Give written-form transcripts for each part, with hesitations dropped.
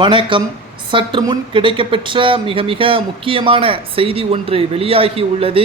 வணக்கம். சற்று முன் கிடைக்கப்பெற்ற மிக மிக முக்கியமான செய்தி ஒன்று வெளியாகி உள்ளது.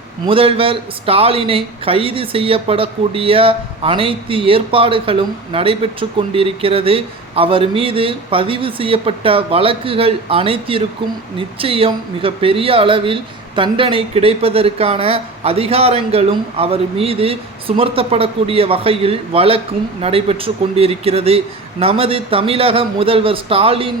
முதல்வர் ஸ்டாலினை கைது செய்யப்படக்கூடிய அனைத்து ஏற்பாடுகளும் நடைபெற்று கொண்டிருக்கிறது. அவர் மீது பதிவு செய்யப்பட்ட வழக்குகள் அனைத்திற்கும் நிச்சயம் மிக பெரிய அளவில் தண்டனை கிடைப்பதற்கான அதிகாரங்களும் அவர் மீது சுமர்த்தப்படக்கூடிய வகையில் வழக்கும் நடைபெற்று கொண்டிருக்கிறது. நமது தமிழக முதல்வர் ஸ்டாலின்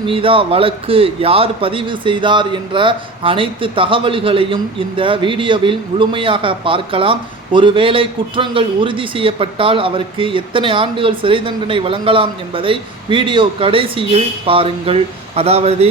மீதா வழக்கு யார் பதிவு செய்தார் என்ற அனைத்து தகவல்களையும் இந்த வீடியோவில் முழுமையாக பார்க்கலாம். ஒருவேளை குற்றங்கள் உறுதி செய்யப்பட்டால் அவருக்கு எத்தனை ஆண்டுகள் சிறை தண்டனை வழங்கலாம் என்பதை வீடியோ கடைசியில் பாருங்கள். அதாவது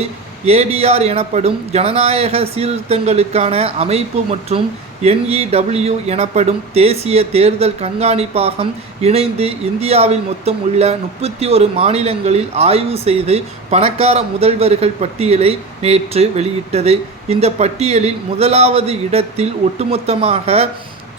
ADR எனப்படும் ஜனநாயக சீர்திருத்தங்களுக்கான அமைப்பு மற்றும் NEW எனப்படும் தேசிய தேர்தல் கண்காணிப்பாகம் இணைந்து இந்தியாவில் மொத்தம் உள்ள 31 மாநிலங்களில் ஆய்வு செய்து பணக்கார முதல்வர்கள் பட்டியலை நேற்று வெளியிட்டது. இந்த பட்டியலில் முதலாவது இடத்தில் ஒட்டுமொத்தமாக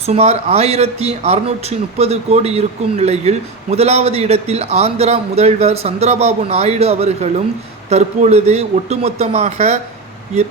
சுமார் 1630 கோடி இருக்கும் நிலையில் முதலாவது இடத்தில் ஆந்திரா முதல்வர் சந்திரபாபு நாயுடு அவர்களும் தற்பொழுது ஒட்டுமொத்தமாக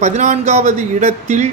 14வது இடத்தில்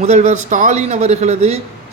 முதல்வர் ஸ்டாலின் அவர்களது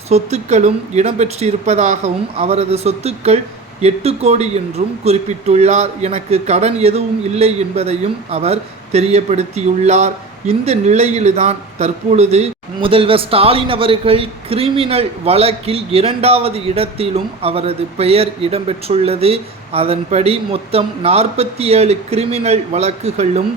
சொத்துக்களும் இடம்பெற்றிருப்பதாகவும் அவரது சொத்துக்கள் 8 கோடி என்றும் குறிப்பிட்டுள்ளார். எனக்கு கடன் எதுவும் இல்லை என்பதையும் அவர் தெரியப்படுத்தியுள்ளார். இந்த நிலையில்தான் தற்பொழுது முதல்வர் ஸ்டாலின் அவர்கள் கிரிமினல் வழக்கில் 2வது இடத்திலும் அவரது பெயர் இடம்பெற்றுள்ளது. அதன்படி மொத்தம் 47 கிரிமினல் வழக்குகளும்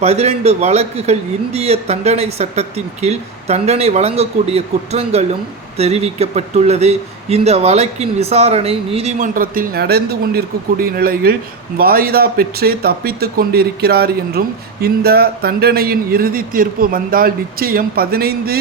12 வழக்குகள் இந்திய தண்டனை சட்டத்தின் கீழ் தண்டனை வழங்கக்கூடிய குற்றங்களும் தெரிவிக்கப்பட்டுள்ளது. இந்த வழக்கின் விசாரணை நீதிமன்றத்தில் நடந்து கொண்டிருக்கக்கூடிய நிலையில் வாய்தா பெற்றே தப்பித்து கொண்டிருக்கிறார் என்றும் இந்த தண்டனையின் இறுதி தீர்ப்பு வந்தால் நிச்சயம் 15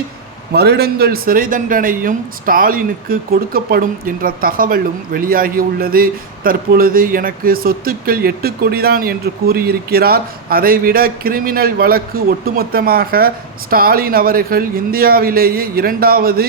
வருடங்கள் சிறை தண்டனையும் ஸ்டாலினுக்கு கொடுக்கப்படும் என்ற தகவலும் வெளியாகியுள்ளது. தற்பொழுது எனக்கு சொத்துக்கள் 8 கோடிதான் என்று கூறியிருக்கிறார். அதைவிட கிரிமினல் வழக்கு ஒட்டுமொத்தமாக ஸ்டாலின் அவர்கள் இந்தியாவிலேயே 2வது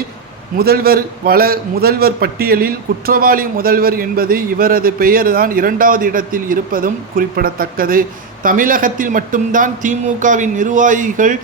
முதல்வர் பட்டியலில் குற்றவாளி முதல்வர் என்பது இவரது பெயர்தான் 2வது இடத்தில் இருப்பதும் குறிப்பிடத்தக்கது. தமிழகத்தில் மட்டும்தான் திமுகவின் நிர்வாகிகள்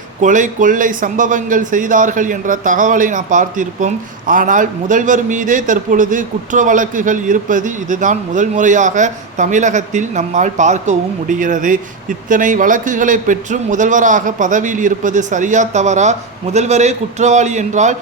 கொள்ளை சம்பவங்கள் செய்தார்கள் என்ற தகவலை நாம் பார்த்திருப்போம். ஆனால் முதல்வர் மீதே தற்பொழுது குற்ற வழக்குகள் இருப்பது இதுதான் முதல் முறையாக தமிழகத்தில் நம்மால் பார்க்கவும் முடிகிறது. இத்தனை வழக்குகளை பெற்று முதல்வராக பதவியில் இருப்பது சரியா தவறா? முதல்வரே குற்றவாளி என்றால்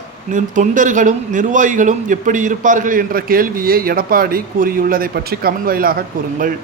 தொண்டர்களும் நிர்வாகிகளும் எப்படி இருப்பார்கள் என்ற கேள்வியை எடப்பாடி கூறியுள்ளதை பற்றி கமெண்ட் வாயிலாக கூறுங்கள்.